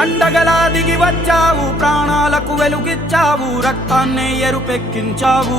పండగలా దిగి వచ్చావు, ప్రాణాలకు వెలుగిచ్చావు, రక్తాన్నే ఎరుపెక్కించావు.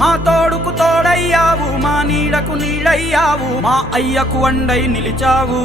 మా తోడుకు తోడయ్యావు, మా నీడకు నీడయ్యావు, మా అయ్యకు వండై నిలిచావు.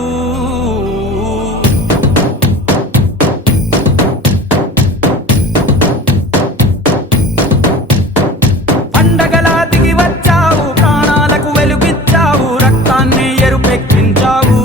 పండగలా దిగి వచ్చావు, ప్రాణాలకు వెలుగిచ్చావు, రక్తాన్నే ఎరుపెక్కించావు.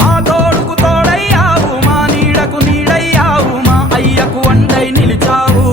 మా తోడుకు తోడయ్యావు, మా నీడకు నీడయ్యావు, మా అయ్యకు వండై నిలిచావు.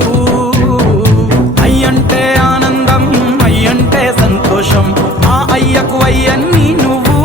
అయ్యంటే ఆనందం, అయ్యంటే సంతోషం, మా అయ్యకు అయ్యన్ని నువ్వు.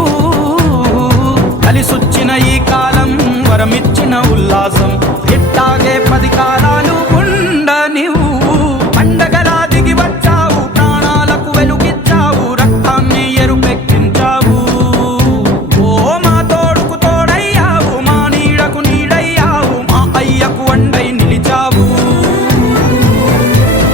కలిసొచ్చిన ఈ కాలం వరమిచ్చిన ఉల్లాసం, ఇట్టాగే 10 కాలాలు ఉండనివ్వు. పండగలా దిగి వచ్చావు, ప్రాణాలకు వెలుగిచ్చావు, రక్తాన్ని ఎరుపెక్కించావు. ఓ మా తోడుకు తోడయ్యావు, మా నీడకు నీడయ్యావు, మా అయ్యకు వండై నిలిచావు.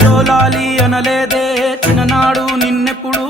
జోలాలి అనలేదే చిన్ననాడు నిన్నెప్పుడు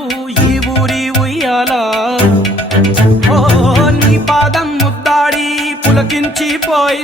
ఈ ఊరి ఉయ్యాలా. ఓ నీ పాదం ముద్దాడి పులకించిపోయి